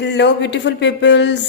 Hello beautiful peoples,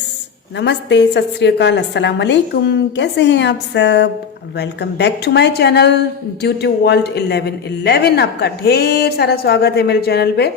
नमस्ते, सत श्री अकाल, अस्सलाम वालेकुम। कैसे हैं आप सब? Welcome back to my channel intuitive world 1111। आपका ढेर सारा स्वागत है मेरे चैनल पे।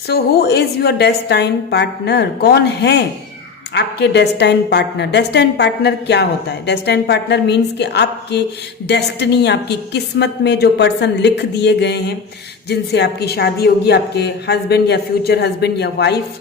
So who is your destine partner? कौन है आपके डेस्टाइन पार्टनर? डेस्टाइन पार्टनर क्या होता है? डेस्टाइन पार्टनर मीन्स कि आपकी डेस्टिनी, आपकी किस्मत में जो पर्सन लिख दिए गए हैं, जिनसे आपकी शादी होगी, आपके हस्बैंड या फ्यूचर हस्बैंड या वाइफ,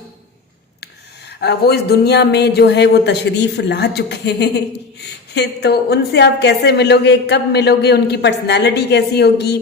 वो इस दुनिया में जो है वो तशरीफ ला चुके हैं। तो उनसे आप कैसे मिलोगे, कब मिलोगे, उनकी पर्सनालिटी कैसी होगी,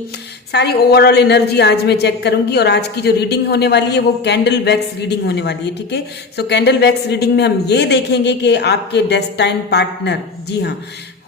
सारी ओवरऑल एनर्जी आज मैं चेक करूंगी। और आज की जो रीडिंग होने वाली है वो कैंडल वैक्स रीडिंग होने वाली है, ठीक है। सो कैंडल वैक्स रीडिंग में हम ये देखेंगे कि आपके डेस्टाइन पार्टनर, जी हाँ,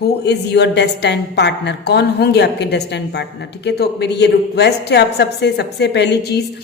who is your destine partner, कौन होंगे आपके डेस्टाइन पार्टनर, ठीक है। तो मेरी ये रिक्वेस्ट है आप सबसे, सबसे पहली चीज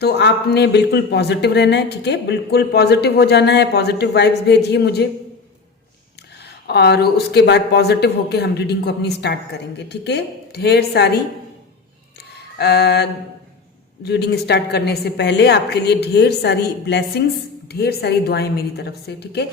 तो आपने बिल्कुल पॉजिटिव रहना है, ठीक है, बिल्कुल पॉजिटिव हो जाना है, पॉजिटिव वाइब्स भेजिए मुझे, और उसके बाद पॉजिटिव होके हम रीडिंग को अपनी स्टार्ट करेंगे, ठीक है। ढेर सारी रीडिंग स्टार्ट करने से पहले आपके लिए ढेर सारी ब्लेसिंग्स, ढेर सारी दुआएं मेरी तरफ से, ठीक है।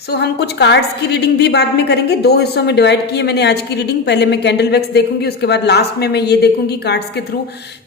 सो हम कुछ कार्ड्स की रीडिंग भी बाद में करेंगे। दो हिस्सों में डिवाइड की है मैंने आज की रीडिंग। पहले मैं कैंडल वैक्स देखूंगी, उसके बाद लास्ट में मैं ये देखूंगी कार्ड्स के थ्रू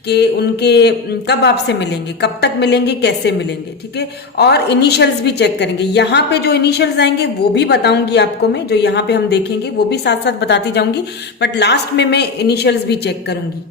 कि उनके कब आपसे मिलेंगे, कब तक मिलेंगे, कैसे मिलेंगे, ठीक है। और इनिशियल्स भी चेक करेंगे। यहाँ पे जो इनिशियल्स आएंगे वो भी बताऊंगी आपको मैं, जो यहाँ पे हम देखेंगे वो भी साथ साथ बताती जाऊंगी, बट लास्ट में मैं इनिशियल्स भी चेक करूंगी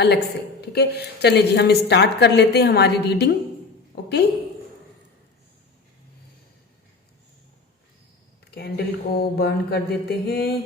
अलग से, ठीक है। चलिए जी, हम स्टार्ट कर लेते हैं हमारी रीडिंग। ओके, कैंडल को बर्न कर देते हैं।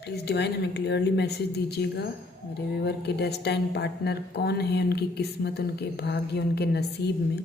प्लीज डिवाइन हमें क्लियरली मैसेज दीजिएगा, मेरे व्यूअर के डेस्टाइन पार्टनर कौन है, उनकी किस्मत, उनके भाग्य, उनके नसीब में,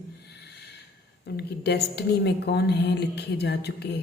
उनकी डेस्टिनी में कौन है लिखे जा चुके।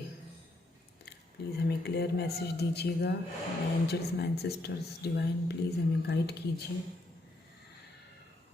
प्लीज़ हमें क्लियर मैसेज दीजिएगा। Angels, my ancestors, divine please हमें गाइड कीजिए।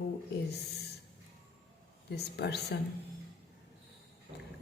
Who is this person?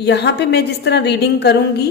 यहाँ पे मैं जिस तरह रीडिंग करूँगी,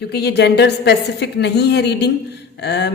क्योंकि ये जेंडर स्पेसिफिक नहीं है रीडिंग,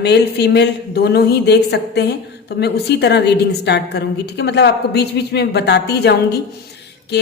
मेल फीमेल दोनों ही देख सकते हैं, तो मैं उसी तरह रीडिंग स्टार्ट करूँगी, ठीक है। मतलब आपको बीच बीच में बताती जाऊँगी कि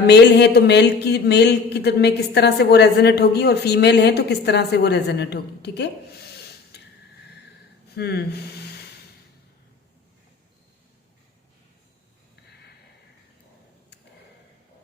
मेल है तो मेल की में किस तरह से वो रेजोनेट होगी, और फीमेल है तो किस तरह से वो रेजोनेट होगी, ठीक है।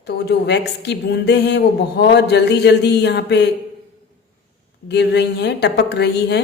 तो जो वैक्स की बूंदें हैं वो बहुत जल्दी जल्दी यहाँ पे गिर रही हैं, टपक रही हैं।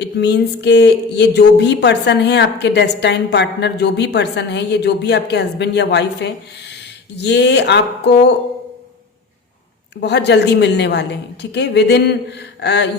इट मीन्स के ये जो भी पर्सन है आपके डेस्टाइन पार्टनर, जो भी पर्सन है, ये जो भी आपके हस्बैंड या वाइफ है, ये आपको बहुत जल्दी मिलने वाले हैं, ठीक है। विद इन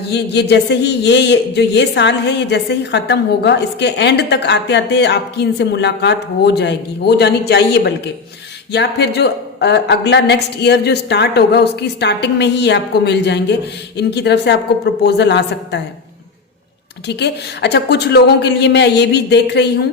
ये जैसे ही ये साल है, ये जैसे ही खत्म होगा, इसके एंड तक आते आते आपकी इनसे मुलाकात हो जाएगी, हो जानी चाहिए बल्कि, या फिर जो अगला नेक्स्ट ईयर जो स्टार्ट होगा उसकी स्टार्टिंग में ही ये आपको मिल जाएंगे। इनकी तरफ से आपको प्रपोजल आ सकता है, ठीक है। अच्छा, कुछ लोगों के लिए मैं ये भी देख रही हूं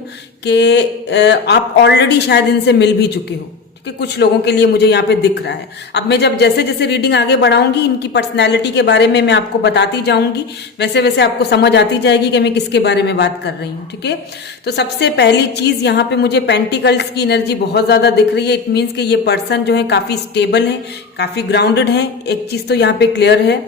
कि आप ऑलरेडी शायद इनसे मिल भी चुके हो, ठीक है। कुछ लोगों के लिए मुझे यहाँ पे दिख रहा है। अब मैं जब जैसे जैसे रीडिंग आगे बढ़ाऊंगी, इनकी पर्सनैलिटी के बारे में मैं आपको बताती जाऊंगी, वैसे वैसे आपको समझ आती जाएगी कि मैं किसके बारे में बात कर रही हूँ, ठीक है। तो सबसे पहली चीज यहाँ पे मुझे पेंटिकल्स की एनर्जी बहुत ज्यादा दिख रही है। इट मीन्स कि ये पर्सन जो है काफी स्टेबल है, काफी ग्राउंडेड है। एक चीज तो यहाँ पे क्लियर है,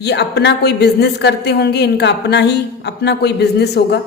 ये अपना कोई बिजनेस करते होंगे, इनका अपना कोई बिजनेस होगा,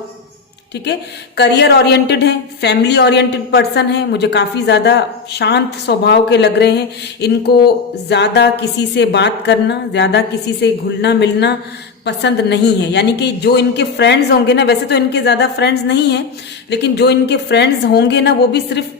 ठीक है। करियर ओरिएंटेड है, फैमिली ओरिएंटेड पर्सन है, मुझे काफी ज्यादा शांत स्वभाव के लग रहे हैं। इनको ज्यादा किसी से बात करना, ज्यादा किसी से घुलना मिलना पसंद नहीं है। यानी कि जो इनके फ्रेंड्स होंगे ना, वैसे तो इनके ज्यादा फ्रेंड्स नहीं हैं, लेकिन जो इनके फ्रेंड्स होंगे ना, वो भी सिर्फ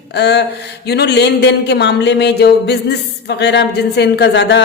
लेन देन के मामले में, जो बिजनेस वगैरह जिनसे इनका ज्यादा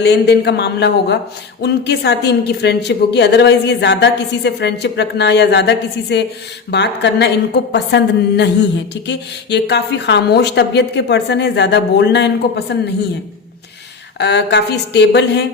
लेन देन का मामला होगा, उनके साथ ही इनकी फ्रेंडशिप होगी। अदरवाइज ये ज्यादा किसी से फ्रेंडशिप रखना या ज्यादा किसी से बात करना इनको पसंद नहीं है, ठीक है। ये काफी खामोश तबीयत के पर्सन है, ज्यादा बोलना इनको पसंद नहीं है। काफी स्टेबल है।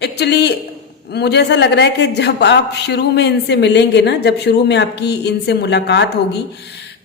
एक्चुअली मुझे ऐसा लग रहा है कि जब आप शुरू में इनसे मिलेंगे ना, जब शुरू में आपकी इनसे मुलाकात होगी,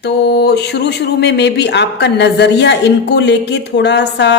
तो शुरू में मे बी आपका नजरिया इनको लेके थोड़ा सा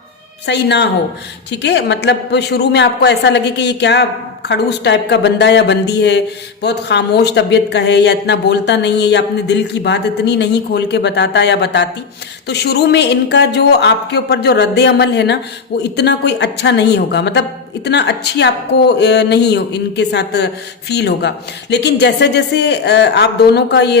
सही ना हो, ठीक है। मतलब शुरू में आपको ऐसा लगे कि ये क्या खड़ूस टाइप का बंदा या बंदी है, बहुत खामोश तबीयत का है, या इतना बोलता नहीं है, या अपने दिल की बात इतनी नहीं खोल के बताता या बताती, तो शुरू में इनका जो आपके ऊपर जो रद्द अमल है ना, वो इतना कोई अच्छा नहीं होगा, मतलब इतना अच्छी आपको नहीं हो इनके साथ फील होगा। लेकिन जैसे जैसे आप दोनों का ये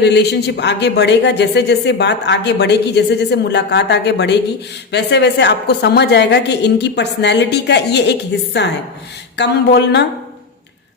रिलेशनशिप आगे बढ़ेगा, जैसे जैसे बात आगे बढ़ेगी, जैसे जैसे मुलाकात आगे बढ़ेगी, वैसे वैसे आपको समझ आएगा कि इनकी पर्सनैलिटी का ये एक हिस्सा है, कम बोलना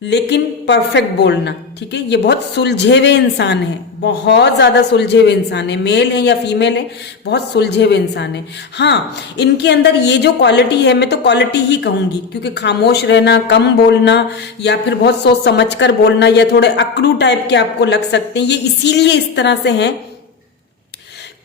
लेकिन परफेक्ट बोलना। ठीक है, ये बहुत सुलझे हुए इंसान है, बहुत ज्यादा सुलझे हुए इंसान है, मेल है या फीमेल है, बहुत सुलझे हुए इंसान है। हाँ, इनके अंदर ये जो क्वालिटी है, मैं तो क्वालिटी ही कहूंगी, क्योंकि खामोश रहना, कम बोलना, या फिर बहुत सोच समझ कर बोलना, या थोड़े अकड़ू टाइप के आपको लग सकते हैं, ये इसीलिए इस तरह से हैं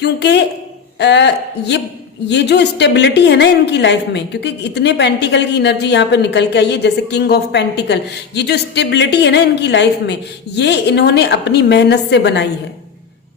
क्योंकि ये जो स्टेबिलिटी है ना इनकी लाइफ में, क्योंकि इतने पेंटिकल की एनर्जी यहाँ पे निकल के आई है, जैसे किंग ऑफ पेंटिकल, ये जो स्टेबिलिटी है ना इनकी लाइफ में, ये इन्होंने अपनी मेहनत से बनाई है।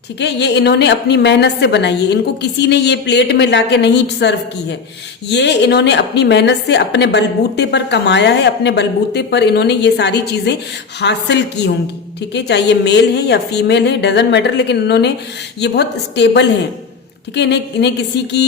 ठीक है, ये इन्होंने अपनी मेहनत से बनाई है, इनको किसी ने ये प्लेट में लाके नहीं सर्व की है, ये इन्होंने अपनी मेहनत से अपने बलबूते पर कमाया है, अपने बलबूते पर इन्होंने ये सारी चीजें हासिल की होंगी। ठीक है, चाहे ये मेल है या फीमेल है, डजेंट मैटर, लेकिन इन्होंने ये बहुत स्टेबल हैं। ठीक है, इन्हें किसी की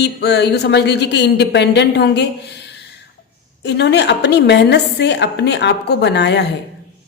यूं समझ लीजिए कि इंडिपेंडेंट होंगे, इन्होंने अपनी मेहनत से अपने आप को बनाया है,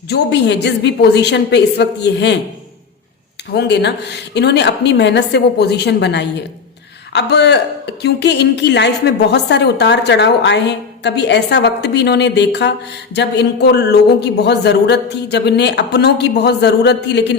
जो भी है, जिस भी पोजीशन पे इस वक्त ये हैं होंगे ना, इन्होंने अपनी मेहनत से वो पोजीशन बनाई है। अब क्योंकि इनकी लाइफ में बहुत सारे उतार चढ़ाव आए हैं, कभी ऐसा वक्त भी इन्होंने देखा जब इनको लोगों की बहुत ज़रूरत थी, जब इन्हें अपनों की बहुत ज़रूरत थी, लेकिन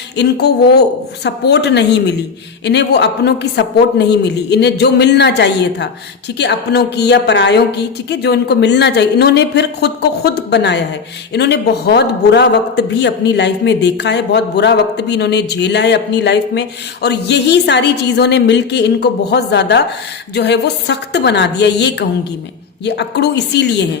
इनको वो सपोर्ट नहीं मिली, इन्हें वो अपनों की सपोर्ट नहीं मिली, इन्हें जो मिलना चाहिए था, ठीक है, अपनों की या परायों की, ठीक है, जो इनको मिलना चाहिए, इन्होंने फिर खुद को खुद बनाया है। इन्होंने बहुत बुरा वक्त भी अपनी लाइफ में देखा है, बहुत बुरा वक्त भी इन्होंने झेला है अपनी लाइफ में, और यही सारी चीज़ों ने मिलके इनको बहुत ज़्यादा जो है वो सख्त बना दिया, ये कहूँगी मैं। ये अकड़ू इसीलिए हैं,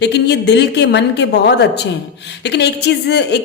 लेकिन ये दिल के मन के बहुत अच्छे हैं। लेकिन एक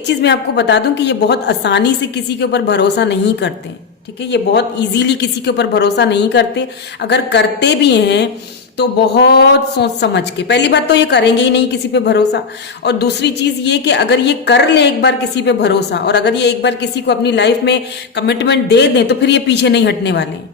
चीज मैं आपको बता दूं कि ये बहुत आसानी से किसी के ऊपर भरोसा नहीं करते। ठीक है, ये बहुत इजीली किसी के ऊपर भरोसा नहीं करते, अगर करते भी हैं तो बहुत सोच समझ के। पहली बात तो ये करेंगे ही नहीं किसी पे भरोसा, और दूसरी चीज ये कि अगर ये कर ले एक बार किसी पे भरोसा, और अगर ये एक बार किसी को अपनी लाइफ में कमिटमेंट दे दें, तो फिर ये पीछे नहीं हटने वाले हैं।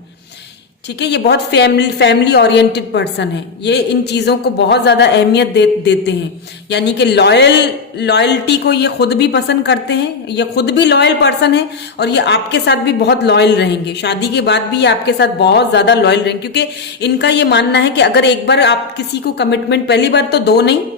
ठीक है, ये बहुत फैमिली ओरिएंटेड पर्सन है, ये इन चीज़ों को बहुत ज़्यादा अहमियत देते हैं, यानी कि लॉयल्टी को ये खुद भी पसंद करते हैं, ये खुद भी लॉयल पर्सन है, और ये आपके साथ भी बहुत लॉयल रहेंगे, शादी के बाद भी ये आपके साथ बहुत ज़्यादा लॉयल रहेंगे, क्योंकि इनका ये मानना है कि अगर एक बार आप किसी को कमिटमेंट, पहली बात तो दो नहीं,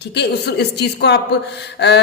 ठीक है, इस चीज को आप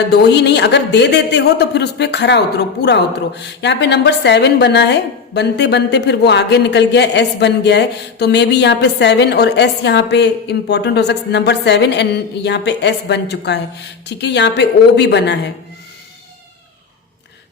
दो ही नहीं, अगर दे देते हो तो फिर उस पर खरा उतरो, पूरा उतरो। यहाँ पे नंबर 7 बना है, बनते बनते फिर वो आगे निकल गया, S बन गया है, तो मे बी यहाँ पे 7 और S यहाँ पे इंपॉर्टेंट हो सकता है, नंबर 7 एंड यहाँ पे S बन चुका है। ठीक है, यहाँ पे O भी बना है,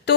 तो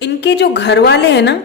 इनके जो घर वाले हैं ना,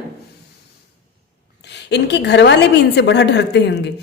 इनके घर वाले भी इनसे बड़ा डरते होंगे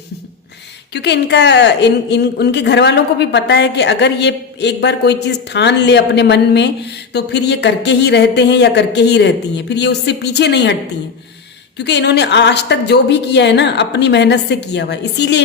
क्योंकि उनके घर वालों को भी पता है कि अगर ये एक बार कोई चीज ठान ले अपने मन में, तो फिर ये करके ही रहते हैं या करके ही रहती हैं, फिर ये उससे पीछे नहीं हटती हैं, क्योंकि इन्होंने आज तक जो भी किया है ना अपनी मेहनत से किया हुआ है, इसीलिए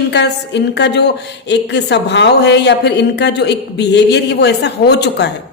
इनका जो एक स्वभाव है या फिर इनका जो एक बिहेवियर है वो ऐसा हो चुका है।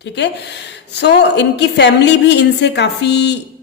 ठीक है, सो इनकी फैमिली भी इनसे काफी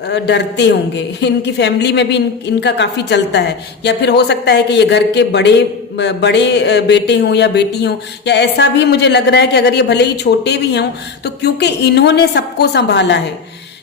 डरते होंगे, इनकी फैमिली में भी इनका काफी चलता है, या फिर हो सकता है कि ये घर के बड़े बेटे हों या बेटी हों, या ऐसा भी मुझे लग रहा है कि अगर ये भले ही छोटे भी हों तो क्योंकि इन्होंने सबको संभाला है,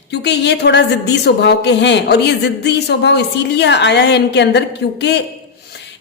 क्योंकि ये थोड़ा जिद्दी स्वभाव के हैं, और ये जिद्दी स्वभाव इसीलिए आया है इनके अंदर क्योंकि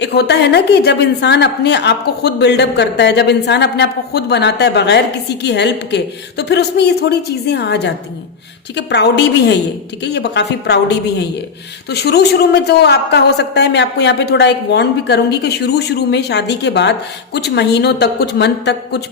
एक होता है ना कि जब इंसान अपने आप को खुद बिल्डअप करता है, जब इंसान अपने आप को खुद बनाता है बगैर किसी की हेल्प के, तो फिर उसमें ये थोड़ी चीजें आ जाती हैं। ठीक है, प्राउडी भी है ये, ठीक है, ये काफी प्राउडी भी है ये। तो शुरू में तो आपका हो सकता है, मैं आपको यहाँ पे थोड़ा एक वार्न भी करूंगी कि शुरू में शादी के बाद कुछ महीनों तक, कुछ मंथ तक, कुछ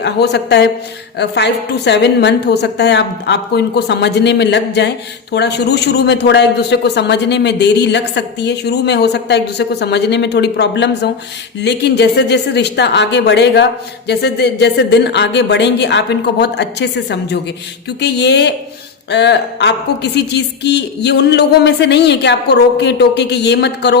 हो सकता है 5 to 7 मंथ हो सकता है आपको इनको समझने में लग जाए। थोड़ा शुरू में थोड़ा एक दूसरे को समझने में देरी लग सकती है, शुरू में हो सकता है एक दूसरे को समझने में थोड़ी प्रॉब्लम्स हों, लेकिन जैसे जैसे रिश्ता आगे बढ़ेगा, जैसे जैसे दिन आगे बढ़ेंगे, आप इनको बहुत अच्छे से समझोगे, क्योंकि ये आपको किसी चीज की, ये उन लोगों में से नहीं है कि आपको रोके टोके कि ये मत करो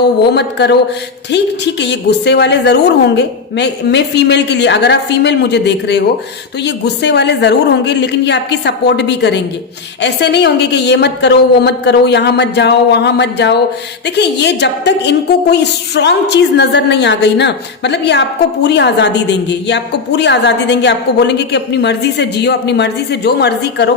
वो मत करो। ठीक ठीक है, ये गुस्से वाले जरूर होंगे। मैं फीमेल के लिए, अगर आप फीमेल मुझे देख रहे हो तो ये गुस्से वाले जरूर होंगे, लेकिन ये आपकी सपोर्ट भी करेंगे। ऐसे नहीं होंगे कि ये मत करो वो मत करो, यहां मत जाओ वहां मत जाओ। देखिए, ये जब तक इनको कोई स्ट्रांग चीज नजर नहीं आ गई ना, मतलब ये आपको पूरी आजादी देंगे, ये आपको पूरी आजादी देंगे। आपको बोलेंगे कि अपनी मर्जी से जियो, अपनी मर्जी से जो मर्जी करो,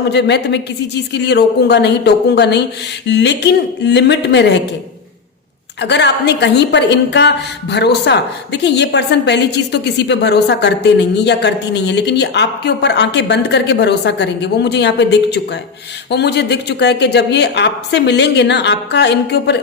मैं तुम्हें किसी चीज के लिए रोकूंगा नहीं, टोकूंगा नहीं, लेकिन लिमिट में रह के। अगर आपने कहीं पर इनका भरोसा, देखिए ये पर्सन पहली चीज तो किसी पे भरोसा करते नहीं है या करती नहीं है, लेकिन ये आपके ऊपर आंखें बंद करके भरोसा करेंगे। वो मुझे यहाँ पे दिख चुका है, वो मुझे दिख चुका है कि जब ये आपसे मिलेंगे ना, आपका इनके ऊपर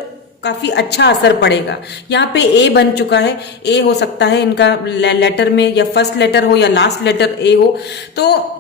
काफी अच्छा असर पड़ेगा। यहाँ पे ए बन चुका है, ए हो सकता है इनका लेटर में, या फर्स्ट लेटर हो या लास्ट लेटर ए हो। तो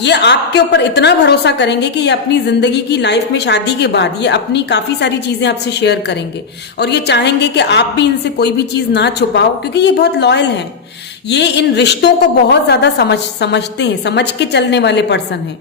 ये आपके ऊपर इतना भरोसा करेंगे कि ये अपनी जिंदगी की लाइफ में शादी के बाद ये अपनी काफी सारी चीजें आपसे शेयर करेंगे, और ये चाहेंगे कि आप भी इनसे कोई भी चीज ना छुपाओ, क्योंकि ये बहुत लॉयल हैं। ये इन रिश्तों को बहुत ज्यादा समझते हैं, समझ के चलने वाले पर्सन हैं।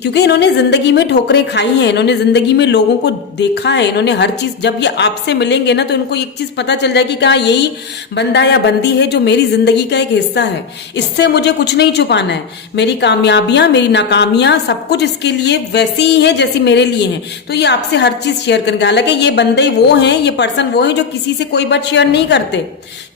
क्योंकि इन्होंने जिंदगी में ठोकरें खाई हैं, इन्होंने जिंदगी में लोगों को देखा है, इन्होंने हर चीज, जब ये आपसे मिलेंगे ना तो इनको एक चीज पता चल जाएगी कि हाँ, यही बंदा या बंदी है जो मेरी जिंदगी का एक हिस्सा है, इससे मुझे कुछ नहीं छुपाना है। मेरी कामयाबियां, मेरी नाकामियां, सब कुछ इसके लिए वैसी ही है जैसी मेरे लिए है। तो ये आपसे हर चीज शेयर करेंगे। हालांकि ये बंदे वो हैं, ये पर्सन वो है जो किसी से कोई बात शेयर नहीं करते,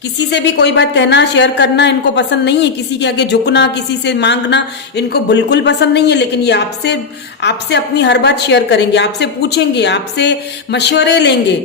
किसी से भी कोई बात कहना शेयर करना इनको पसंद नहीं है, किसी के आगे झुकना, किसी से मांगना इनको बिल्कुल पसंद नहीं है। लेकिन ये आपसे अपनी हर बात शेयर करेंगे, आपसे पूछेंगे, आपसे मशवरे लेंगे,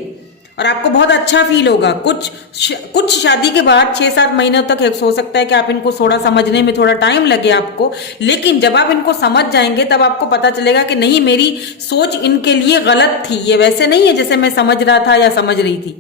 और आपको बहुत अच्छा फील होगा। कुछ शादी के बाद 6-7 महीनों तक हो सकता है कि आप इनको थोड़ा समझने में थोड़ा टाइम लगे आपको, लेकिन जब आप इनको समझ जाएंगे तब आपको पता चलेगा कि नहीं, मेरी सोच इनके लिए गलत थी, ये वैसे नहीं है जैसे मैं समझ रहा था या समझ रही थी।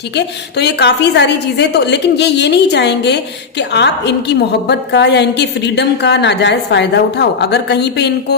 ठीक है, तो ये काफी सारी चीजें तो, लेकिन ये नहीं चाहेंगे कि आप इनकी मोहब्बत का या इनकी फ्रीडम का नाजायज फायदा उठाओ। अगर कहीं पे इनको,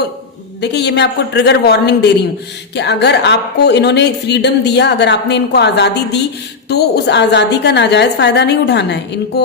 देखिए ये मैं आपको ट्रिगर वार्निंग दे रही हूं कि अगर आपको इन्होंने फ्रीडम दिया, अगर आपने इनको आजादी दी, तो उस आजादी का नाजायज फायदा नहीं उठाना है इनको।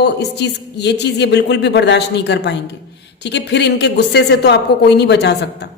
ये चीज ये बिल्कुल भी बर्दाश्त नहीं कर पाएंगे। ठीक है, फिर इनके गुस्से से तो आपको कोई नहीं बचा सकता।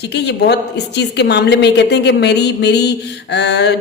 ठीक है, ये बहुत इस चीज के मामले में कहते हैं कि मेरी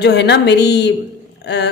जो है ना, मेरी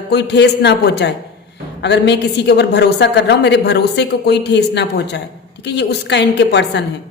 कोई ठेस ना पहुंचाए। अगर मैं किसी के ऊपर भरोसा कर रहा हूं, मेरे भरोसे को कोई ठेस ना पहुंचाए। ठीक है, ये उस काइंड के पर्सन है।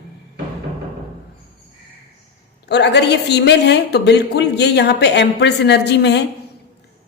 और अगर ये फीमेल है तो बिल्कुल ये यहाँ पे एम्प्रेस एनर्जी में है,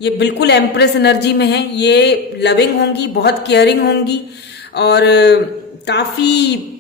ये बिल्कुल एम्प्रेस एनर्जी में है। ये लविंग होंगी, बहुत केयरिंग होंगी, और काफी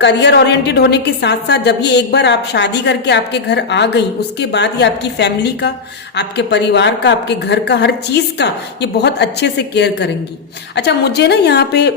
करियर ओरिएंटेड होने के साथ साथ जब ये एक बार आप शादी करके आपके घर आ गई, उसके बाद ये आपकी फैमिली का, आपके परिवार का, आपके घर का, हर चीज का ये बहुत अच्छे से केयर करेंगी। अच्छा, मुझे ना यहाँ पे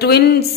ट्विन्स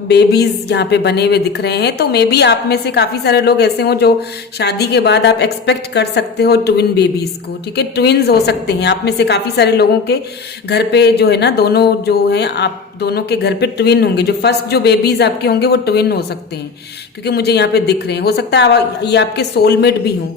बेबीज यहाँ पे बने हुए दिख रहे हैं, तो मे बी आप में से काफी सारे लोग ऐसे हो जो शादी के बाद आप एक्सपेक्ट कर सकते हो ट्विन बेबीज को। ठीक है, ट्विन्स हो सकते हैं आप में से काफी सारे लोगों के घर पे जो है ना, दोनों जो है आप दोनों के घर पे ट्विन होंगे। जो फर्स्ट जो बेबीज आपके होंगे वो ट्विन हो सकते हैं, क्योंकि मुझे यहाँ पे दिख रहे हैं। हो सकता है ये आपके सोलमेट भी हों,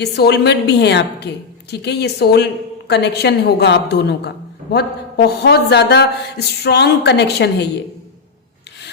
ये सोलमेट भी हैं आपके। ठीक है, ये सोल कनेक्शन होगा आप दोनों का, बहुत बहुत ज्यादा स्ट्रॉन्ग कनेक्शन है ये।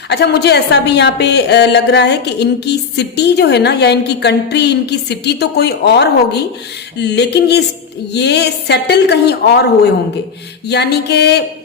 अच्छा, मुझे ऐसा भी यहाँ पे लग रहा है कि इनकी सिटी जो है ना, या इनकी कंट्री, इनकी सिटी तो कोई और होगी, लेकिन ये सेटल कहीं और हुए होंगे। यानी कि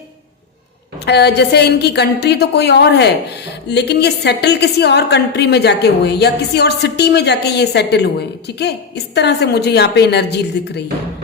जैसे इनकी कंट्री तो कोई और है, लेकिन ये सेटल किसी और कंट्री में जाके हुए, या किसी और सिटी में जाके ये सेटल हुए। ठीक है, इस तरह से मुझे यहाँ पे एनर्जी दिख रही है।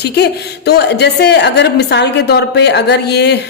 ठीक है, तो जैसे अगर मिसाल के तौर पे अगर ये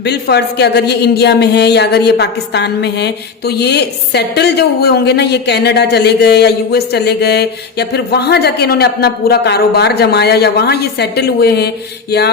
बिल फर्ज के अगर ये इंडिया में है या अगर ये पाकिस्तान में है, तो ये सेटल जो हुए होंगे ना, ये कनाडा चले गए या यूएस चले गए, या फिर वहां जाके इन्होंने अपना पूरा कारोबार जमाया, या वहां ये सेटल हुए हैं, या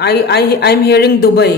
आई एम हियरिंग दुबई।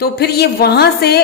तो फिर ये वहां से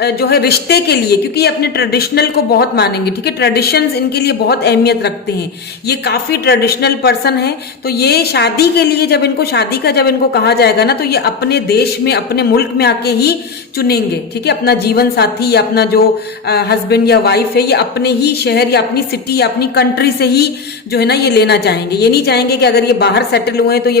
जो है रिश्ते के लिए, क्योंकि ये अपने ट्रेडिशनल को बहुत मानेंगे, ठीक है, ट्रेडिशंस इनके लिए बहुत अहमियत रखते हैं, ये काफी ट्रेडिशनल पर्सन है। तो ये शादी के लिए जब इनको शादी का जब इनको कहा जाएगा ना, तो ये अपने देश में अपने मुल्क में आके ही चुनेंगे, ठीक है, अपना जीवन साथी या अपना जो हस्बैंड या वाइफ है, ये अपने ही शहर या अपनी सिटी या अपनी कंट्री से ही जो है ना ये लेना चाहेंगे। ये नहीं चाहेंगे कि अगर ये बाहर सेटल हुए हैं तो ये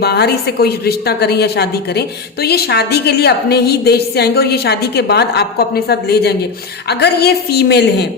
बाहर ही से कोई रिश्ता करें या शादी करें, तो ये शादी के लिए अपने ही देश से आएंगे और ये शादी के बाद आपको अपने साथ ले जाएंगे। अगर ये फीमेल हैं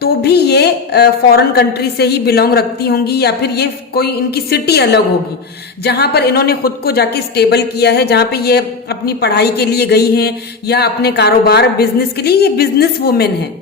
तो भी ये फॉरेन कंट्री से ही बिलोंग रखती होंगी, या फिर ये कोई इनकी सिटी अलग होगी जहां पर इन्होंने खुद को जाके स्टेबल किया है, जहां पे ये अपनी पढ़ाई के लिए गई हैं या अपने कारोबार बिजनेस के लिए, ये बिजनेस वुमेन है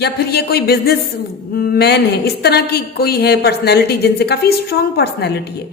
या फिर ये कोई बिजनेस मैन है। इस तरह की कोई है पर्सनैलिटी जिनसे काफी स्ट्रांग पर्सनैलिटी है,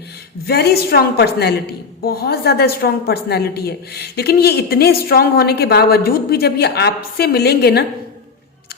वेरी स्ट्रांग पर्सनैलिटी, बहुत ज्यादा स्ट्रांग पर्सनैलिटी है। लेकिन ये इतने स्ट्रांग होने के बावजूद भी जब ये आपसे मिलेंगे ना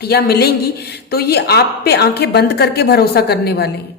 या मिलेंगी, तो ये आप पे आंखें बंद करके भरोसा करने वाले हैं।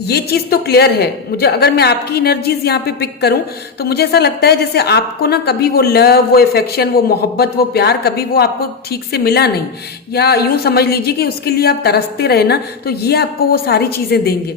ये चीज तो क्लियर है मुझे। अगर मैं आपकी एनर्जीज यहाँ पे पिक करूं तो मुझे ऐसा लगता है जैसे आपको ना कभी वो लव, वो अफेक्शन, वो मोहब्बत, वो प्यार कभी वो आपको ठीक से मिला नहीं, या यूं समझ लीजिए कि उसके लिए आप तरसते रहे ना, तो ये आपको वो सारी चीजें देंगे।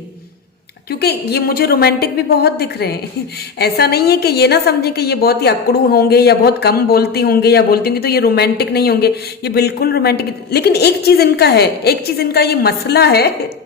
क्योंकि ये मुझे रोमांटिक भी बहुत दिख रहे हैं ऐसा नहीं है कि ये ना समझे कि ये बहुत ही अकड़ू होंगे या बहुत कम बोलती होंगे या बोलती होंगी तो ये रोमांटिक नहीं होंगे, ये बिल्कुल रोमांटिक। लेकिन एक चीज इनका है, एक चीज इनका ये मसला है,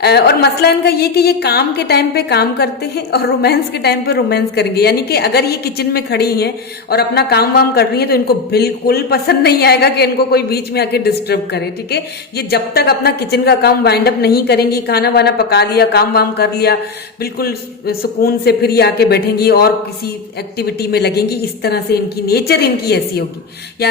और मसला इनका ये कि ये काम के टाइम पे काम करते हैं और रोमांस के टाइम पे रोमांस करेंगे। यानी कि अगर ये किचन में खड़ी हैं और अपना काम वाम कर रही हैं तो इनको बिल्कुल पसंद नहीं आएगा कि इनको कोई बीच में आके डिस्टर्ब करे, ठीक है। ये जब तक अपना किचन का काम वाइंड अप नहीं करेंगी, खाना वाना पका लिया, काम वाम कर लिया बिल्कुल सुकून से, फिर ये आके बैठेंगी और किसी एक्टिविटी में लगेंगी। इस तरह से इनकी नेचर इनकी ऐसी होगी। या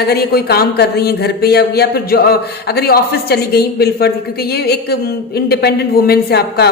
अगर ये कोई काम कर रही है घर पे या फिर अगर ये ऑफिस चली गई बिलफर्ज, क्योंकि ये एक इंडिपेंडेंट वुमेन से आपका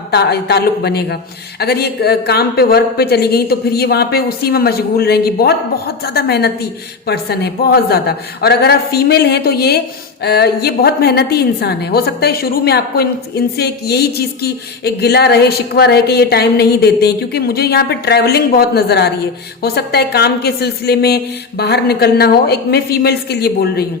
ताल्लुक बनेगा। अगर ये काम पे वर्क पे चली गई तो फिर ये वहां पे उसी में मशगूल रहेंगी। बहुत बहुत ज्यादा मेहनती पर्सन है, बहुत ज्यादा। और अगर आप फीमेल हैं तो ये बहुत मेहनती इंसान है। हो सकता है शुरू में आपको इनसे एक यही चीज की एक गिला रहे, शिकवा रहे कि ये टाइम नहीं देते हैं, क्योंकि मुझे यहाँ पे ट्रैवलिंग बहुत नजर आ रही है। हो सकता है काम के सिलसिले में बाहर निकलना हो, एक मैं फीमेल्स के लिए बोल रही हूँ,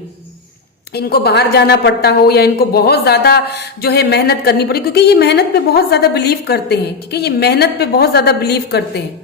इनको बाहर जाना पड़ता हो या इनको बहुत ज्यादा जो है मेहनत करनी पड़ी, क्योंकि ये मेहनत पे बहुत ज्यादा बिलीव करते हैं, ठीक है, ये मेहनत पे बहुत ज्यादा बिलीव करते हैं।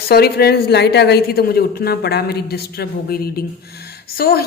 सॉरी फ्रेंड्स, लाइट आ गई थी तो मुझे उठना पड़ा, मेरी डिस्टर्ब हो गई रीडिंग।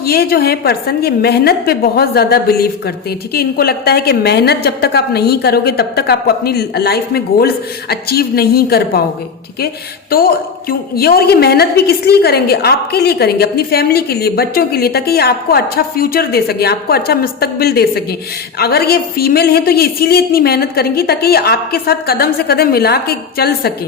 ये जो है पर्सन, ये मेहनत पे बहुत ज्यादा बिलीव करते हैं, ठीक है। इनको लगता है कि मेहनत जब तक आप नहीं करोगे तब तक आप अपनी लाइफ में गोल्स अचीव नहीं कर पाओगे, ठीक है। तो क्यों ये मेहनत भी किस लिए करेंगे? आपके लिए करेंगे, अपनी फैमिली के लिए, बच्चों के लिए, ताकि ये आपको अच्छा फ्यूचर दे सके, आपको अच्छा मुस्तकबिल दे सके। अगर ये फीमेल है तो ये इसीलिए इतनी मेहनत करेंगी ताकि ये आपके साथ कदम से कदम मिला के चल सके।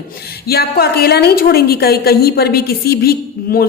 ये आपको अकेला नहीं छोड़ेंगी कहीं पर भी, किसी भी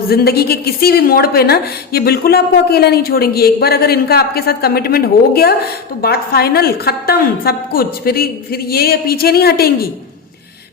जिंदगी के किसी भी मोड़ पे ना, ये बिल्कुल आपको अकेला नहीं छोड़ेंगी। एक बार अगर इनका आपके साथ कमिटमेंट हो गया तो बात फाइनल, खत्म सब कुछ। फिर ये पीछे नहीं हटेंगी।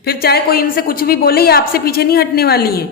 फिर चाहे कोई इनसे कुछ भी बोले, ये आपसे पीछे नहीं हटने वाली हैं।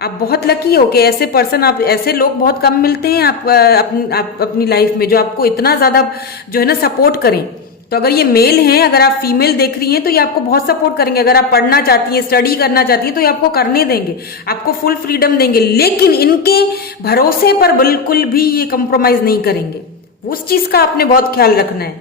आप बहुत लकी हो कि ऐसे पर्सन, आप ऐसे लोग बहुत कम मिलते हैं आप अपनी लाइफ में जो आपको इतना ज्यादा जो है ना सपोर्ट करें। तो अगर ये मेल हैं, अगर आप फीमेल देख रही हैं तो ये आपको बहुत सपोर्ट करेंगे। अगर आप पढ़ना चाहती हैं, स्टडी करना चाहती हैं तो ये आपको करने देंगे, आपको फुल फ्रीडम देंगे। लेकिन इनके भरोसे पर बिल्कुल भी ये कंप्रोमाइज नहीं करेंगे। उस चीज का आपने बहुत ख्याल रखना है,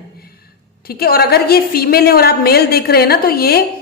ठीक है। और अगर ये फीमेल है और आप मेल देख रहे हैं ना, तो ये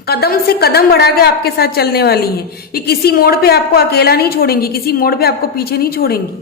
कदम से कदम बढ़ा के आपके साथ चलने वाली हैं। ये किसी मोड़ पे आपको अकेला नहीं छोड़ेंगी, किसी मोड़ पे आपको पीछे नहीं छोड़ेंगी।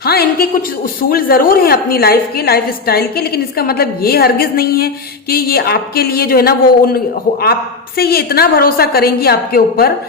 हाँ, इनके कुछ उसूल जरूर हैं अपनी लाइफ के, लाइफ स्टाइल के, लेकिन इसका मतलब ये हरगिज नहीं है कि ये आपके लिए जो है ना वो आपसे ये इतना भरोसा करेंगी आपके ऊपर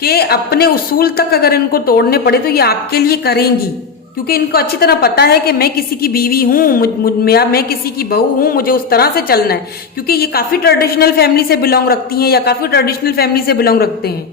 कि अपने उसूल तक अगर इनको तोड़ने पड़े तो ये आपके लिए करेंगी। क्योंकि इनको अच्छी तरह पता है कि मैं किसी की बीवी हूं, मैं किसी की बहू हूं, मुझे उस तरह से चलना है। क्योंकि ये काफी ट्रेडिशनल फैमिली से बिलोंग रखती हैं या काफी ट्रेडिशनल फैमिली से बिलोंग रखते हैं,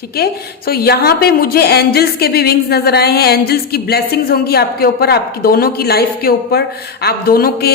ठीक है। यहाँ पे मुझे एंजल्स के भी विंग्स नजर आए हैं। एंजल्स की ब्लेसिंग्स होंगी आपके ऊपर, आपकी दोनों की लाइफ के ऊपर। आप दोनों के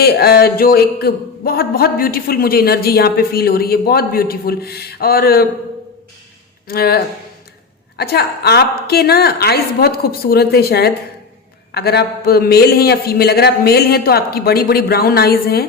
जो एक बहुत बहुत ब्यूटीफुल मुझे एनर्जी यहाँ पे फील हो रही है, बहुत ब्यूटीफुल। और अच्छा, आपके ना आईज बहुत खूबसूरत है शायद, अगर आप मेल हैं या फीमेल। अगर आप मेल हैं तो आपकी बड़ी बड़ी ब्राउन आईज हैं,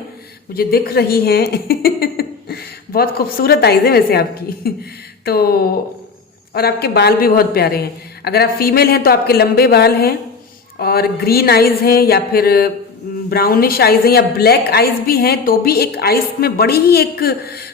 मुझे दिख रही हैं बहुत खूबसूरत आईज है वैसे आपकी। तो और आपके बाल भी बहुत प्यारे हैं। अगर आप फीमेल हैं तो आपके लंबे बाल हैं और ग्रीन आईज हैं या फिर ब्राउनिश आईज हैं या ब्लैक आईज भी हैं, तो भी एक आईज में बड़ी ही एक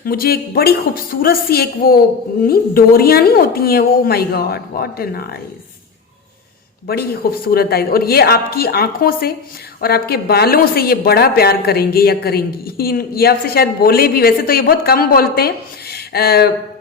मुझे एक बड़ी खूबसूरत सी एक वो नहीं डोरियां नहीं होती हैं, वो my God what an eyes, बड़ी ही खूबसूरत आईज। और ये आपकी आंखों से और आपके बालों से ये बड़ा प्यार करेंगे या करेंगी। ये आपसे शायद बोले भी, वैसे तो ये बहुत कम बोलते हैं,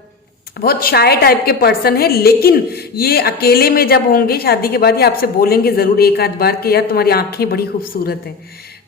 बहुत शाय टाइप के पर्सन है, लेकिन ये अकेले में जब होंगे शादी के बाद ये आपसे बोलेंगे जरूर एक आध बार कि यार तुम्हारी आंखें बड़ी खूबसूरत हैं।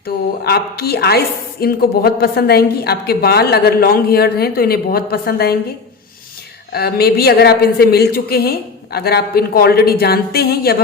तो आपकी आइज इनको बहुत पसंद आएंगी। आपके बाल अगर लॉन्ग हेयर हैं तो इन्हें बहुत पसंद आएंगे। मे बी अगर आप इनसे मिल चुके हैं, अगर आप इनको ऑलरेडी जानते हैं, या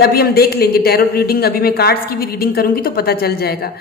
अभी हम देख लेंगे टैरो रीडिंग, अभी मैं कार्ड्स की भी रीडिंग करूंगी तो पता चल जाएगा।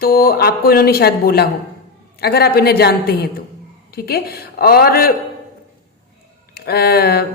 तो आपको इन्होंने शायद बोला हो अगर आप इन्हें जानते हैं तो, ठीक है। और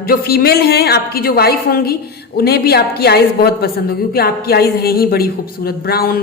जो फीमेल हैं आपकी जो वाइफ होंगी उन्हें भी आपकी आईज बहुत पसंद होगी, क्योंकि आपकी आईज हैं ही बड़ी खूबसूरत ब्राउन,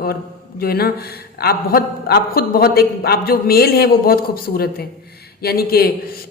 और जो है ना आप खुद बहुत एक, आप जो मेल हैं वो बहुत खूबसूरत हैं। यानी कि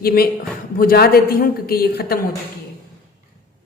ये मैं बुझा देती हूँ क्योंकि ये खत्म हो चुकी है,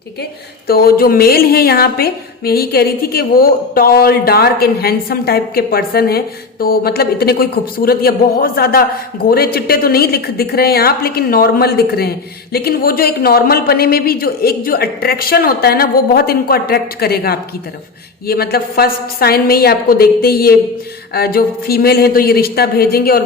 ठीक है। तो जो मेल है यहाँ पे मैं यही कह रही थी कि वो tall dark and handsome type के पर्सन है। तो मतलब इतने कोई खूबसूरत या बहुत ज्यादा गोरे चिट्टे तो नहीं दिख रहे हैं आप, लेकिन नॉर्मल दिख रहे हैं। लेकिन वो जो एक नॉर्मल पने में भी जो अट्रैक्शन होता है ना, वो बहुत इनको अट्रैक्ट करेगा आपकी तरफ। ये मतलब फर्स्ट साइन में ही आपको देखते ही ये जो फीमेल है तो ये रिश्ता भेजेंगे, और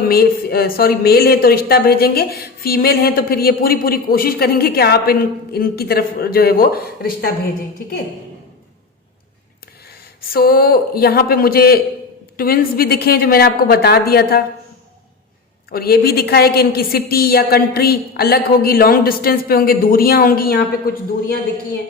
मेल है तो रिश्ता भेजेंगे, फीमेल है तो फिर ये पूरी कोशिश करेंगे कि आप इनकी तरफ जो है वो रिश्ता भेजें, ठीक है। सो यहाँ पे मुझे ट्विंस भी दिखे हैं जो मैंने आपको बता दिया था, और ये भी दिखा है कि इनकी सिटी या कंट्री अलग होगी, लॉन्ग डिस्टेंस पे होंगे, दूरियां होंगी, यहाँ पे कुछ दूरियां दिखी हैं,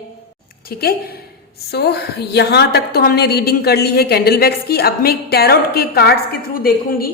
ठीक है। सो यहाँ तक तो हमने रीडिंग कर ली है कैंडल वैक्स की। अब मैं टैरोट के कार्ड्स के थ्रू देखूंगी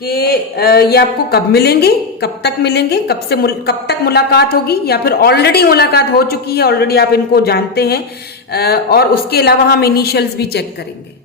कि ये आपको कब मिलेंगे, कब तक मिलेंगे, कब तक मुलाकात होगी, या फिर ऑलरेडी मुलाकात हो चुकी है, ऑलरेडी आप इनको जानते हैं। और उसके अलावा हम इनिशियल्स भी चेक करेंगे।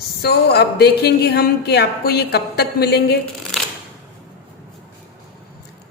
सो अब देखेंगे हम कि आपको ये कब तक मिलेंगे,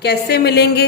कैसे मिलेंगे,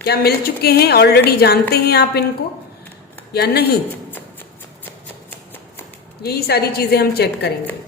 क्या मिल चुके हैं, ऑलरेडी जानते हैं आप इनको या नहीं, यही सारी चीजें हम चेक करेंगे।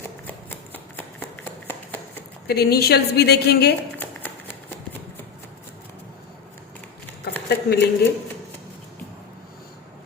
फिर इनिशियल्स भी देखेंगे कब तक मिलेंगे।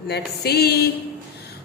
Let's see.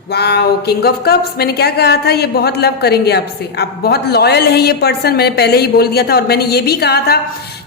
Wow, king of cups. मैंने क्या कहा था, ये बहुत लव करेंगे आपसे, आप बहुत लॉयल हैं ये पर्सन, मैंने पहले ही बोल दिया था। और मैंने ये भी कहा था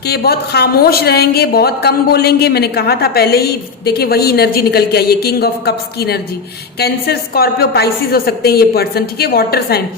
कि ये बहुत खामोश रहेंगे, बहुत कम बोलेंगे, मैंने कहा था पहले ही। देखिए वही एनर्जी निकल के आई है, किंग ऑफ कप्स की एनर्जी। कैंसर, स्कॉर्पियो, पाइसिस हो सकते हैं ये पर्सन, ठीक है, वाटर साइन।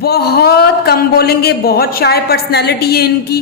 बहुत कम बोलेंगे, बहुत शाय पर्सनैलिटी है इनकी,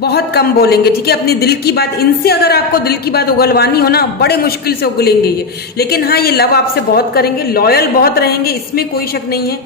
बहुत कम बोलेंगे, ठीक है। अपनी दिल की बात, इनसे अगर आपको दिल की बात उगलवानी हो ना, बड़े मुश्किल से उगलेंगे ये। लेकिन हाँ, ये लव आपसे बहुत करेंगे, लॉयल बहुत रहेंगे, इसमें कोई शक नहीं है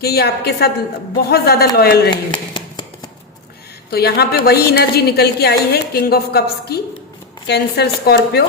कि ये आपके साथ बहुत ज्यादा लॉयल रहेंगे। तो यहाँ पे वही एनर्जी निकल के आई है किंग ऑफ कप्स की, कैंसर, स्कॉर्पियो,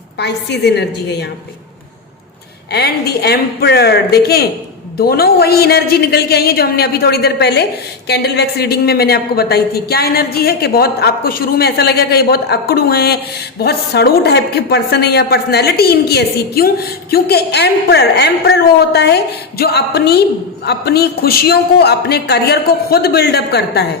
पाइसिस एनर्जी है यहाँ पे। एंड द एम्परर, देखें दोनों वही एनर्जी निकल के आई है जो हमने अभी थोड़ी देर पहले कैंडल वैक्स रीडिंग में मैंने आपको बताई थी। क्या एनर्जी है कि बहुत आपको शुरू में ऐसा लगेगा कि ये बहुत अकड़ू हैं, बहुत सड़ू टाइप के पर्सन है, या पर्सनैलिटी इनकी ऐसी। क्यों? क्योंकि एम्परर वो होता है जो अपनी खुशियों को, अपने करियर को खुद बिल्डअप करता है।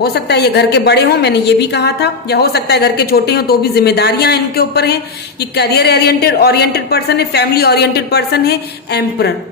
हो सकता है ये घर के बड़े हों, मैंने ये भी कहा था, या हो सकता है घर के छोटे हों तो भी जिम्मेदारियां इनके ऊपर हैं। ये करियर ओरिएंटेड पर्सन है, फैमिली ओरिएंटेड पर्सन है। एम्परर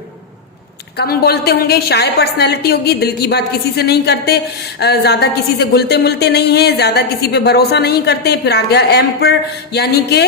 कम बोलते होंगे, शाय पर्सनैलिटी होगी, दिल की बात किसी से नहीं करते, ज्यादा किसी से घुलते मिलते नहीं है, ज्यादा किसी पे भरोसा नहीं करते। फिर आ गया एम्परर, यानी कि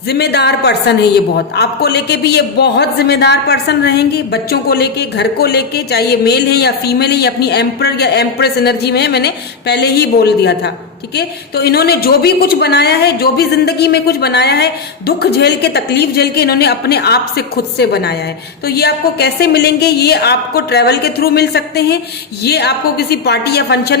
जिम्मेदार पर्सन है ये बहुत। आपको लेके भी ये बहुत जिम्मेदार पर्सन रहेंगे, बच्चों को लेके, घर को लेके, चाहे ये मेल है या फीमेल है, ये अपनी एम्परर या एम्प्रेस एनर्जी में है, मैंने पहले ही बोल दिया था, ठीक है। तो इन्होंने जो भी कुछ बनाया है, जो भी जिंदगी में कुछ बनाया है, दुख झेल के, तकलीफ झेल के इन्होंने अपने आप से, खुद से बनाया है। तो ये आपको कैसे मिलेंगे? ये आपको ट्रेवल के थ्रू मिल सकते हैं, ये आपको किसी पार्टी या फंक्शन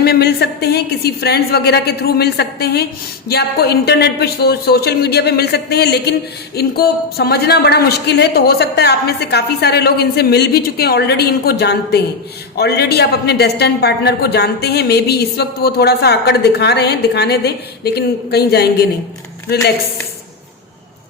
में मिल सकते हैं, किसी फ्रेंड्स वगैरह के थ्रू मिल सकते हैं, ये आपको इंटरनेट पे, सोशल मीडिया पे मिल सकते हैं। लेकिन इनको समझना बड़ा मुश्किल है। तो हो सकता है आप में से काफी सारे लोग इनसे मिल भी चुके हैं, ऑलरेडी इनको जानते हैं, ऑलरेडी आप अपने डेस्टिन्ड पार्टनर को जानते हैं। मे बी इस वक्त वो थोड़ा सा अकड़ दिखा रहे हैं, दिखाने दें, लेकिन कहीं जाएंगे नहीं, रिलैक्स।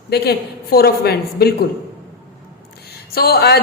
देखें 4 ऑफ वैंड्स, बिल्कुल।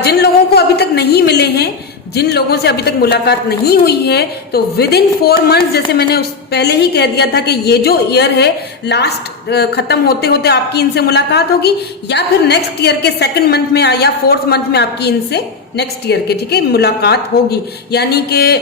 जिन लोगों को अभी तक नहीं मिले हैं, जिन लोगों से अभी तक मुलाकात नहीं हुई है, तो विद इन 4 मंथ्स, जैसे मैंने पहले ही कह दिया था कि ये जो ईयर है लास्ट खत्म होते होते आपकी इनसे मुलाकात होगी, या फिर नेक्स्ट ईयर के 2nd मंथ में या 4th मंथ में आपकी इनसे नेक्स्ट ईयर के, ठीक है, मुलाकात होगी, यानी कि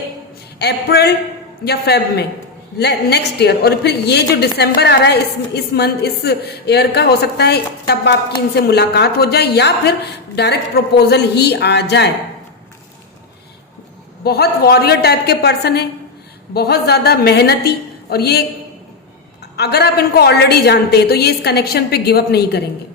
अप्रैल या फेब में नेक्स्ट ईयर। और फिर ये जो दिसंबर आ रहा है इस मंथ, इस ईयर का, हो सकता है तब आपकी इनसे मुलाकात हो जाए, या फिर डायरेक्ट प्रपोजल ही आ जाए। बहुत वॉरियर टाइप के पर्सन है, बहुत ज्यादा मेहनती, और ये अगर आप इनको ऑलरेडी जानते हैं तो ये इस कनेक्शन पे गिव अप नहीं करेंगे।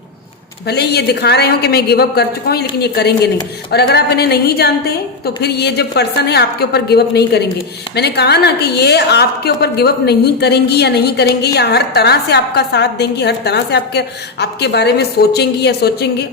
भले ही ये दिखा रहे हो कि मैं गिव अप कर चुका हूं, लेकिन ये करेंगे नहीं। और अगर आप इन्हें नहीं जानते हैं तो फिर ये जो पर्सन है आपके ऊपर गिव अप नहीं करेंगे। मैंने कहा ना कि ये आपके ऊपर गिव अप नहीं करेंगी या नहीं करेंगे, या हर तरह से आपका साथ देंगी, हर तरह से आपके बारे में सोचेंगी या सोचेंगे।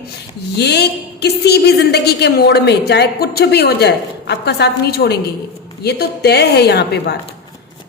ये किसी भी जिंदगी के मोड़ में चाहे कुछ भी हो जाए आपका साथ नहीं छोड़ेंगे। ये तो तय है यहाँ पे बात,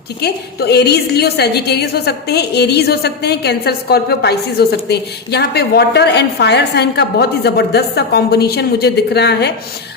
ठीक है। तो एरीज, लियो, सैजिटेरियस हो सकते हैं, एरीज हो सकते हैं, कैंसर, स्कॉर्पियो, पाइसिस हो सकते हैं। यहाँ पे वाटर एंड फायर साइन का बहुत ही जबरदस्त सा कॉम्बिनेशन मुझे दिख रहा है।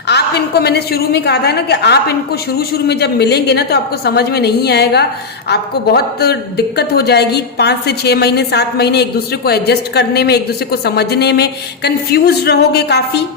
आप इनको, मैंने शुरू में कहा था ना कि आप इनको शुरू में जब मिलेंगे ना तो आपको समझ में नहीं आएगा, आपको बहुत दिक्कत हो जाएगी। 5 से 6 महीने, 7 महीने एक दूसरे को एडजस्ट करने में, एक दूसरे को समझने में, कंफ्यूज रहोगे काफी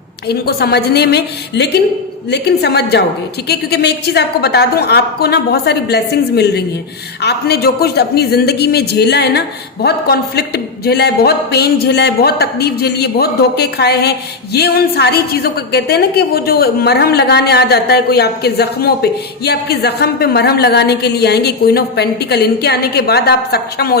इनको समझने में, लेकिन समझ जाओगे, ठीक है। क्योंकि मैं एक चीज आपको बता दूं, आपको ना बहुत सारी ब्लेसिंग्स मिल रही हैं। आपने जो कुछ अपनी जिंदगी में झेला है ना, बहुत कॉन्फ्लिक्ट झेला है, बहुत पेन झेला है, बहुत तकलीफ झेली है, बहुत धोखे खाए हैं, ये उन सारी चीजों को कहते हैं ना कि वो जो मरहम लगाने आ जाता है कोई आपके जख्मों पे, ये आपके जख्म पे मरहम लगाने के लिए आएंगे। क्वीन ऑफ पेंटिकल, इनके आने के बाद आप सक्षम हो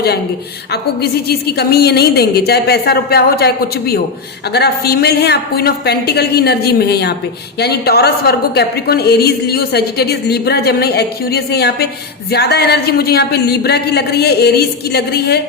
जाएंगे, आपको किसी चीज की कमी ये नहीं देंगे, चाहे पैसा रुपया हो, चाहे कुछ भी हो। अगर आप फीमेल हैं, आप क्वीन ऑफ पेंटिकल की एनर्जी में है यहाँ पे, यानी टॉरस, वर्गो, कैप्रिकॉर्न, एरीज, लियो, सजिटेरियस, लिब्रा, जेमिनी, एक्वेरियस है। यहाँ पे ज्यादा एनर्जी मुझे यहाँ पे लिब्रा की लग रही है, एरीज की लग रही है,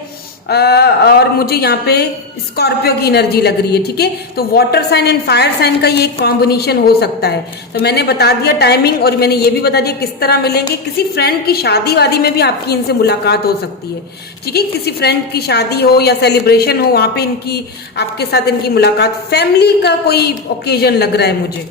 और मुझे यहाँ पे स्कॉर्पियो की एनर्जी लग रही है, ठीक है। तो water sign and fire sign का ये एक कॉम्बिनेशन हो सकता है। तो मैंने बता दिया टाइमिंग, और मैंने ये भी बता दिया किस तरह मिलेंगे। किसी फ्रेंड की शादी वादी में भी आपकी इनसे मुलाकात हो सकती है, ठीक है। किसी फ्रेंड की शादी हो या सेलिब्रेशन हो, वहां पे इनकी, आपके साथ इनकी मुलाकात। फैमिली का कोई ओकेजन लग रहा है मुझे,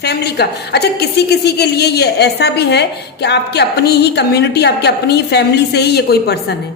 फैमिली का। अच्छा, किसी किसी के लिए ये ऐसा भी है कि आपकी अपनी ही कम्युनिटी, आपकी अपनी ही फैमिली से ही ये कोई पर्सन है,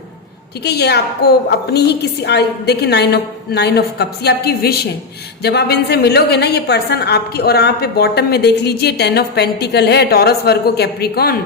ठीक है। ये आपको अपनी ही किसी, देखिए 9 ऑफ कप्स, ये आपकी विश है। जब आप इनसे मिलोगे ना, ये पर्सन आपकी, और आप पे बॉटम में देख लीजिए 10 ऑफ पेंटिकल है, टॉरस, वर्गो, कैप्रिकॉर्न,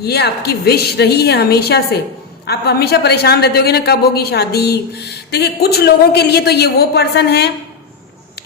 ये आपकी विश रही है हमेशा से। आप हमेशा परेशान रहते होगे ना कब होगी शादी। देखिए कुछ लोगों के लिए तो ये वो पर्सन है,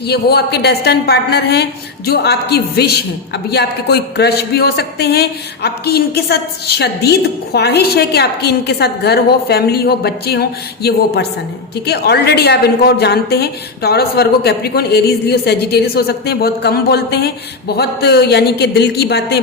ये वो आपके डेस्टिन्ड पार्टनर हैं जो आपकी विश हैं। अब ये आपके कोई क्रश भी हो सकते हैं, आपकी इनके साथ शदीद ख्वाहिश है कि आपकी इनके साथ घर हो, फैमिली हो, बच्चे हो, ये वो पर्सन है, ठीक है। ऑलरेडी आप इनको जानते हैं। टॉरस, वर्गो, कैप्रिकॉर्न, एरीज, लियो, सजिटेरियस हो सकते हैं। बहुत कम बोलते हैं, बहुत यानी कि दिल की बातें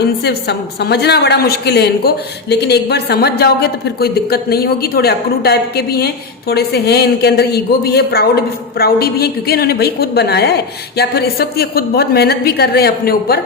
इनसे समझना बड़ा मुश्किल है इनको, लेकिन एक बार समझ जाओगे तो फिर कोई दिक्कत नहीं होगी। थोड़े अकड़ू टाइप के भी हैं, थोड़े से हैं, इनके अंदर ईगो भी है, प्राउडी भी है, क्योंकि इन्होंने भाई खुद बनाया है, या फिर इस वक्त ये खुद बहुत मेहनत भी कर रहे हैं अपने ऊपर।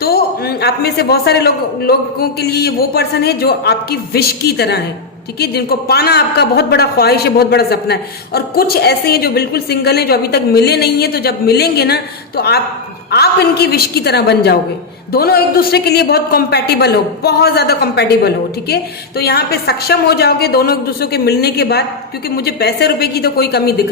तो आप में से बहुत सारे लोगों के लिए ये वो पर्सन है जो आपकी विश की तरह है, ठीक है, जिनको पाना आपका बहुत बड़ा ख्वाहिश है, बहुत बड़ा सपना है। और कुछ ऐसे हैं जो बिल्कुल सिंगल हैं, जो अभी तक मिले नहीं है, तो जब मिलेंगे ना तो आप इनकी विश की तरह बन जाओगे। दोनों एक दूसरे के लिए बहुत कंपैटिबल हो, बहुत ज्यादा कंपैटिबल हो, ठीक है। तो यहाँ पे सक्षम हो जाओगे दोनों एक दूसरे के मिलने के बाद, क्योंकि मुझे पैसे रुपए की तो कोई कमी दिख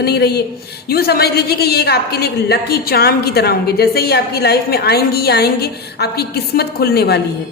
नहीं रही है। यूं समझ लीजिए कि ये एक आपके लिए एक लकी चार्म की तरह होंगे। जैसे ही आपकी लाइफ में आएंगे आपकी किस्मत खुलने वाली है,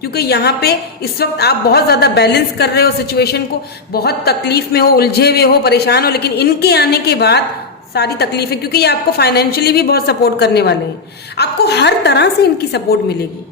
क्योंकि यहाँ पे इस वक्त आप बहुत ज्यादा बैलेंस कर रहे हो सिचुएशन को, बहुत तकलीफ में हो, उलझे हुए हो, परेशान हो, लेकिन इनके आने के बाद सारी तकलीफें, क्योंकि ये आपको फाइनेंशियली भी बहुत सपोर्ट करने वाले हैं, आपको हर तरह से इनकी सपोर्ट मिलेगी।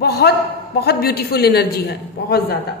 बहुत बहुत ब्यूटीफुल एनर्जी है, बहुत ज्यादा,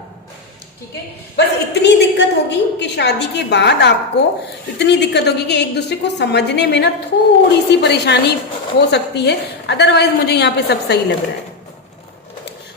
ठीक है। बस इतनी दिक्कत होगी कि शादी के बाद आपको इतनी दिक्कत होगी कि एक दूसरे को समझने में ना थोड़ी सी परेशानी हो सकती है। अदरवाइज मुझे यहाँ पे सब सही लग रहा है,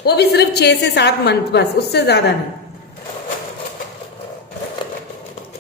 वो भी सिर्फ 6 से 7 मंथ, बस उससे ज्यादा नहीं,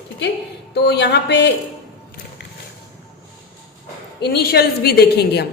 ठीक है। तो यहाँ पे इनिशियल्स भी देखेंगे हम।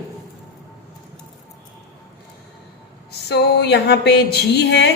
सो यहाँ पे जी है,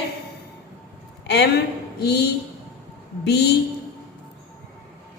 MEB,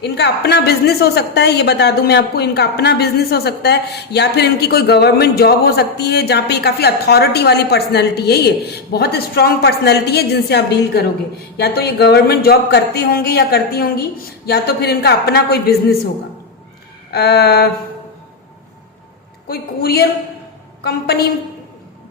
इनका अपना बिजनेस हो सकता है, ये बता दूं मैं आपको, इनका अपना बिजनेस हो सकता है, या फिर इनकी कोई गवर्नमेंट जॉब हो सकती है जहाँ पे काफ़ी अथॉरिटी वाली पर्सनैलिटी है, ये बहुत स्ट्रांग पर्सनैलिटी है जिनसे आप डील करोगे। या तो ये गवर्नमेंट जॉब करते होंगे या करती होंगी, या तो फिर इनका अपना कोई बिजनेस होगा। कोई कुरियर कंपनी,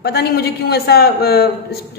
पता नहीं मुझे क्यों ऐसा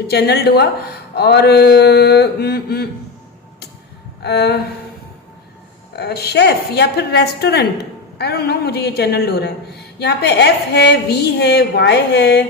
चैनल्ड हुआ। और शेफ या फिर रेस्टोरेंट, आई डोंट नो, मुझे ये चैनल हो रहा है। यहाँ पे F है, V है, Y है,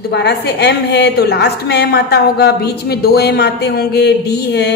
दोबारा से M है, तो लास्ट में M आता होगा, बीच में 2 M आते होंगे, D है,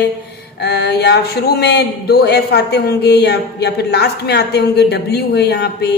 या शुरू में 2 F आते होंगे, या फिर लास्ट में आते होंगे, W है यहाँ पे,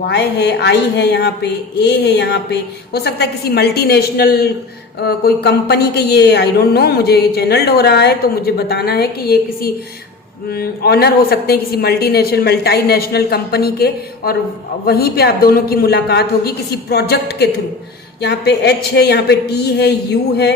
Y है, I है यहाँ पे, A है यहाँ पे। हो सकता है किसी मल्टीनेशनल कोई कंपनी के, ये आई डोंट नो, मुझे चैनल्ड हो रहा है तो मुझे बताना है कि ये किसी ऑनर हो सकते हैं किसी मल्टीनेशनल कंपनी के, और वहीं पे आप दोनों की मुलाकात होगी किसी प्रोजेक्ट के थ्रू। यहाँ पे H है, यहाँ पे T है, U है,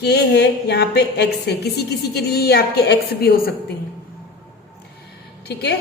K है, यहाँ पे X है। किसी किसी के लिए ये आपके X भी हो सकते हैं, ठीक है,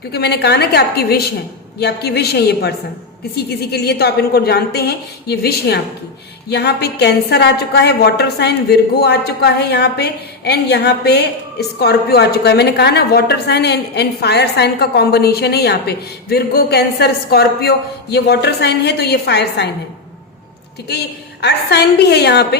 क्योंकि मैंने कहा ना कि आपकी विश है, ये आपकी विश है ये पर्सन। किसी किसी के लिए तो आप इनको जानते हैं, ये विश है आपकी। यहाँ पे कैंसर आ चुका है, वाटर साइन विर्गो आ चुका है यहाँ पे, एंड यहाँ पे स्कॉर्पियो आ चुका है। मैंने कहा ना water sign and fire sign का कॉम्बिनेशन है यहाँ पे, विर्गो, कैंसर, स्कॉर्पियो। ये वाटर साइन है तो ये फायर साइन है, ठीक है। अर्थ साइन भी है यहाँ पे,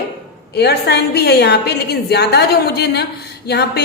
एयर साइन भी है यहाँ पे, लेकिन ज्यादा जो मुझे ना यहाँ पे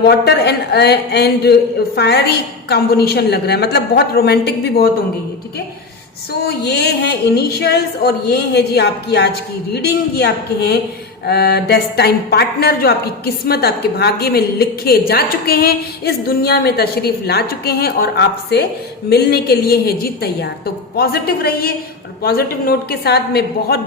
वाटर एंड फायरी कॉम्बिनेशन लग रहा है, मतलब बहुत रोमांटिक भी बहुत होंगे ये, ठीक है। सो ये हैं इनिशियल्स, और ये है जी आपकी आज की रीडिंग। ये आपके हैं डेस्टाइन पार्टनर, जो आपकी किस्मत, आपके भाग्य में लिखे जा चुके हैं, इस दुनिया में तशरीफ ला चुके हैं और आपसे मिलने के लिए हैं जी तैयार। तो पॉजिटिव रहिए, और पॉजिटिव नोट के साथ मैं बहुत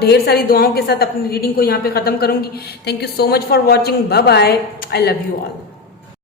ढेर सारी दुआओं के साथ अपनी रीडिंग को यहाँ पे खत्म करूंगी। Thank you so much for watching, bye bye, I love you all.